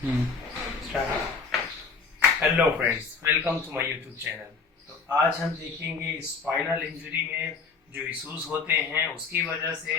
Hello friends, welcome to my YouTube channel. तो आज हम देखेंगे स्पाइनल इंजरी में जो इश्यूज होते हैं उसकी वजह से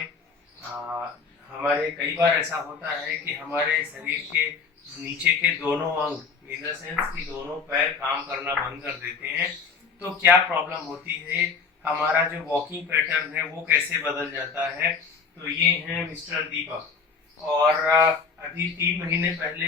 हमारे कई बार ऐसा होता है कि हमारे शरीर के नीचे के दोनों अंग इन द सेंस कि दोनों पैर काम करना बंद कर देते हैं। तो क्या प्रॉब्लम होती है, हमारा जो वॉकिंग पैटर्न है वो कैसे बदल जाता है। तो ये हैं मिस्टर दीपक और अभी 3 महीने पहले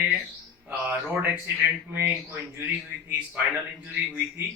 रोड एक्सीडेंट में इनको इंजरी हुई थी, स्पाइनल इंजरी हुई थी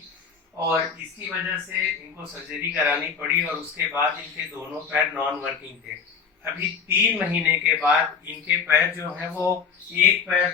और इसकी वजह से इनको सर्जरी करानी पड़ी और उसके बाद इनके दोनों पैर नॉन वर्किंग थे। अभी 3 महीने के बाद इनके पैर जो है वो एक पैर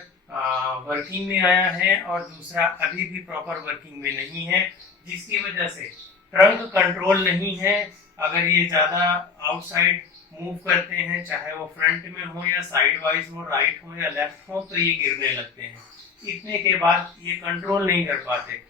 वर्किंग में आया है और दूसरा अभी भी प्रॉपर वर्किंग में नहीं है, जिसकी वजह से ट्रंक कंट्रोल नहीं है। अगर ये ज्यादा आउटसाइड मूव करते हैं, चाहे वो फ्रंट में हो या साइड वाइज हो, राइट हो या लेफ्ट हो, तो ये गिरने लगते हैं। इतने के बाद ये कंट्रोल नहीं कर पाते।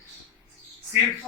सिर्फ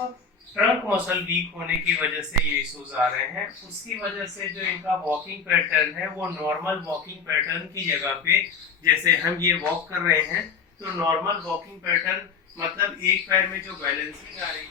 ट्रंक मसल वीक होने की वजह से ये इश्यूज आ रहे हैं। उसकी वजह से जो इनका वॉकिंग पैटर्न है वो नॉर्मल वॉकिंग पैटर्न की जगह पे, जैसे हम ये वॉक कर रहे हैं तो नॉर्मल वॉकिंग पैटर्न मतलब एक पैर में जो बैलेंसिंग आ रही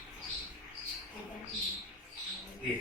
है,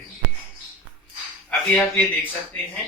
अभी आप ये देख सकते हैं।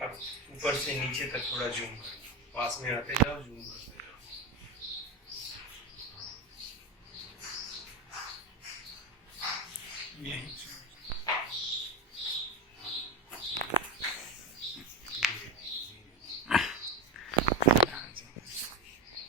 अब ऊपर से नीचे तक थोड़ा जूम कर, पास में आते जाओ, जूम करते जाओ।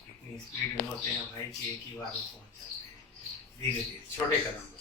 इतनी स्पीड में होते हैं भाई कि एक ही बार में पहुंच जाते हैं। धीरे धीरे छोटे कदम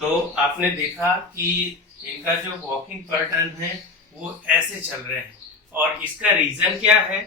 तो आपने देखा कि इनका जो वॉकिंग पैटर्न है वो ऐसे चल रहे हैं और इसका रीजन क्या है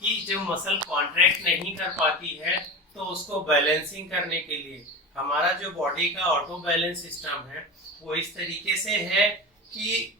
कि जो मसल कॉन्ट्रैक्ट नहीं कर पाती है तो उसको बैलेंसिंग करने के लिए हमारा जो बॉडी का ऑटो बैलेंस सिस्टम है वो इस तरीके से है कि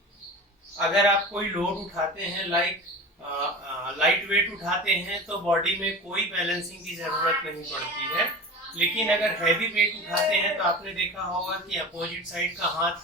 अगर आप कोई लोड उठाते हैं, लाइट वेट उठाते हैं, तो बॉडी में कोई बैलेंसिंग की जरूरत नहीं पड़ती है। लेकिन अगर हैवी वेट उठाते हैं तो आपने देखा होगा कि अपोजिट साइड का हाथ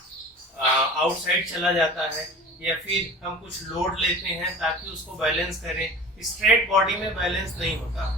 आउटसाइड चला जाता है, या फिर हम कुछ लोड लेते हैं ताकि उसको बैलेंस करें। स्ट्रेट बॉडी में बैलेंस नहीं होता,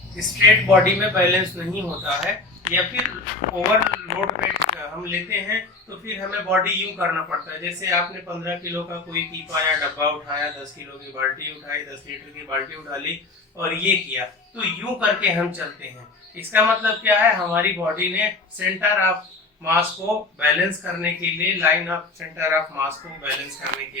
स्ट्रेट बॉडी में बैलेंस नहीं होता है। या फिर ओवरलोड वेट हम लेते हैं तो फिर हमें बॉडी यूं करना पड़ता है, जैसे आपने 15 किलो का कोई पीपा या डब्बा उठाया, 10 किलो की बाल्टी उठाई, 10 लीटर की बाल्टी उठा ली और ये किया, तो यूं करके हम चलते हैं। इसका मतलब क्या है, हमारी बॉडी ने सेंटर ऑफ मास को बैलेंस करने के लिए, line of centre of mass को बैलेंस करने के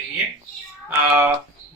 लिए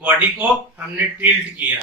बॉडी को हमने टिल्ट किया,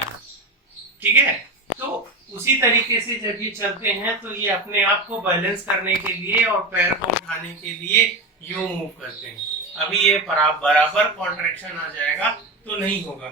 ठीक है। तो उसी तरीके से जब ये चलते हैं तो ये अपने आप को बैलेंस करने के लिए और पैर को उठाने के लिए यूं मूव करते हैं। अभी ये बराबर कॉन्ट्रैक्शन आ जाएगा तो नहीं होगा।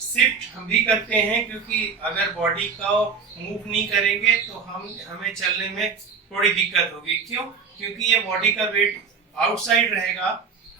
शिफ्ट हम भी करते हैं क्योंकि अगर बॉडी को मूव नहीं करेंगे तो हमें चलने में थोड़ी दिक्कत होगी। क्यों? क्योंकि ये बॉडी का वेट आउटसाइड रहेगा।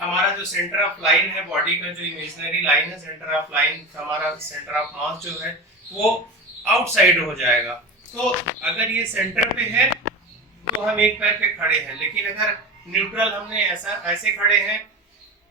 हमारा जो सेंटर ऑफ लाइन है, बॉडी का जो इमेजिनरी लाइन है, सेंटर ऑफ लाइन, हमारा सेंटर ऑफ मास जो है वो आउटसाइड हो जाएगा। तो अगर ये सेंटर पे है तो हम एक पैर पे खड़े हैं, लेकिन अगर न्यूट्रल हमने ऐसे खड़े हैं,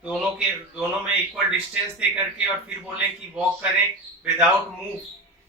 दोनों में इक्वल डिस्टेंस दे करके और फिर बोले कि वॉक करें without move,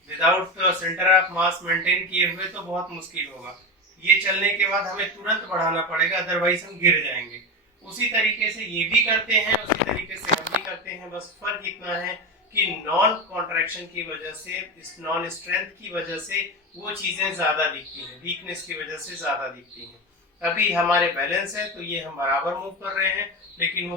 without centre of mass maintain किए हुए, तो बहुत मुश्किल होगा। ये चलने के बाद हमें तुरंत बढ़ाना पड़ेगा, अदरवाइज हम गिर जाएंगे। उसी तरीके से ये भी करते हैं, उसी तरीके से हम भी करते हैं। बस फर्क इतना है कि नॉन कॉन्ट्रैक्शन की वजह से, इस नॉन स्ट्रेंथ की वजह से वो चीजें ज्यादा दिखती हैं, वीकनेस की वजह से ज्यादा दिखती हैं। अभी हमारे बैलेंस है तो ये हम बराबर मूव कर रहे हैं, लेकिन वो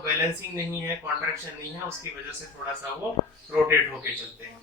बैलेंसिंग नहीं है, कॉन्ट्रैक्शन नहीं है, उसकी वजह से थोड़ा सा वो रोटेट होके चलते हैं।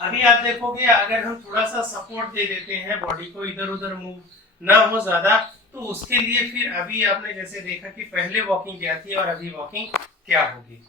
अभी आप देखोगे अगर हम थोड़ा सा सपोर्ट दे देते हैं, बॉडी को इधर उधर मूव ना हो ज्यादा। तो उसके लिए फिर अभी आपने जैसे देखा कि पहले वॉकिंग क्या थी और अभी वॉकिंग क्या होगी।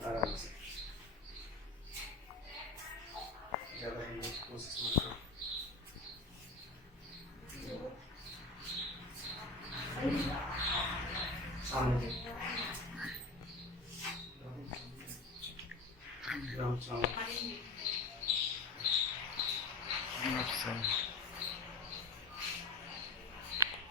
आराम से, ज्यादा कोशिश मत करो। सामने देखो।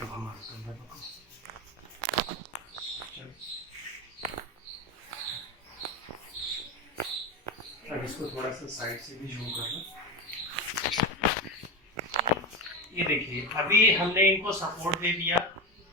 अब हमारा कंधा पकड़ो। चलो, अब इसको थोड़ा सा साइड से भी जूम कर लो। ये देखिए अभी हमने इनको सपोर्ट दे दिया।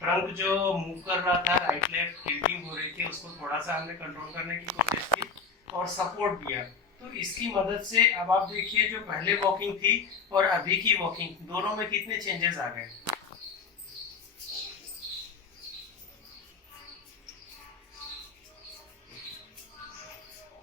ट्रंक जो मूव कर रहा था, राइट लेफ्ट टिल्टिंग हो रही थी, उसको थोड़ा सा हमने कंट्रोल करने की कोशिश की और सपोर्ट दिया। तो इसकी मदद से अब आप देखिए जो पहले वॉकिंग थी और अभी की वॉकिंग, दोनों में कितने चेंजेस आ गए।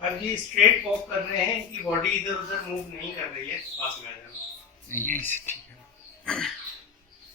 अब ये स्ट्रेट वॉक कर रहे हैं, इनकी बॉडी इधर उधर मूव नहीं कर रही है। पास में आ जाना, ये ठीक है।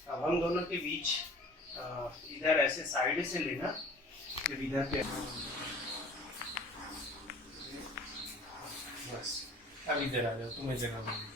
अब हम दोनों के बीच इधर ऐसे साइड से लेना, फिर इधर पे बस। अब इधर आ जाओ, तुम्हें जगह मिलेगी।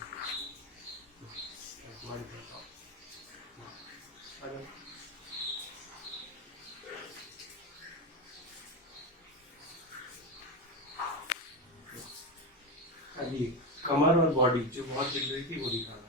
अभी कमर और बॉडी जो बहुत दिख रही थी वो दिखा रहा था।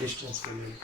डिस्टेंस के लिए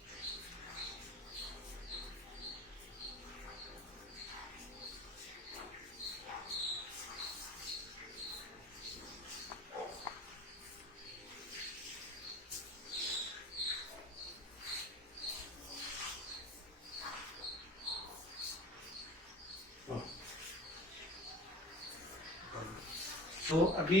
तो अभी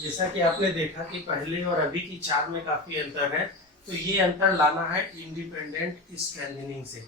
जैसा कि आपने देखा कि पहले और अभी की चाल में काफी अंतर है। तो ये अंतर लाना है इंडिपेंडेंट स्ट्रेंथनिंग से,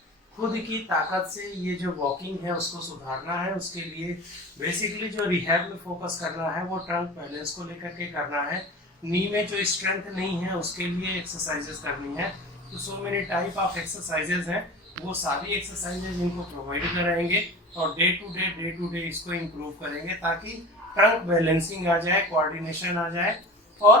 खुद की ताकत से। ये जो वॉकिंग है उसको सुधारना है। उसके लिए बेसिकली जो रिहैब में फोकस करना है वो ट्रंक बैलेंस को लेकर के करना है। नी में जो स्ट्रेंथ नहीं है उसके लिए एक्सरसाइजेस करनी है। तो so many type of exercises हैं, वो सारी एक्सरसाइजेस इनको प्रोवाइड कराएंगे और डे टू डे इसको इम्प्रूव करेंगे ताकि ट्रंक बैलेंसिंग आ जाए, कोऑर्डिनेशन आ जाए और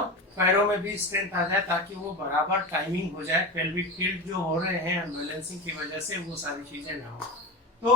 पैरों में भी स्ट्रेंथ आ जाए, ताकि वो बराबर टाइमिंग हो जाए। पेल्विक टिल्ट जो हो रहे हैं बैलेंसिंग की वजह से, वो सारी चीजें ना हो। तो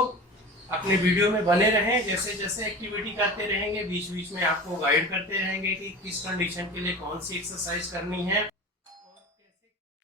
अपने वीडियो में बने रहें, जैसे जैसे एक्टिविटी करते रहेंगे बीच बीच में आपको गाइड करते रहेंगे कि किस कंडीशन के लिए कौन सी एक्सरसाइज करनी है और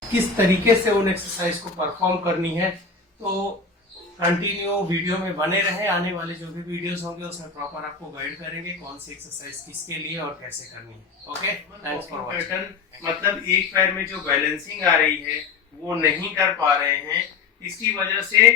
किस तरीके से उन एक्सरसाइज को परफॉर्म करनी है। तो कंटिन्यू वीडियो में बने रहें। आने वाले जो भी वीडियोस होंगे उसमें प्रॉपर आपको गाइड करेंगे कौन सी एक्सरसाइज किसके लिए और कैसे करनी है। Okay, thanks for watching. मतलब एक पैर में जो बैलेंसिंग आ रही है वो नहीं कर पा रहे हैं, इसकी वजह से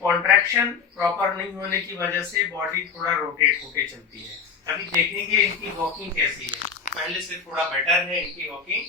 कॉन्ट्रैक्शन प्रॉपर नहीं होने की वजह से बॉडी थोड़ा रोटेट होके चलती है। अभी देखेंगे इनकी वॉकिंग कैसी है। पहले से थोड़ा बेटर है इनकी वॉकिंग।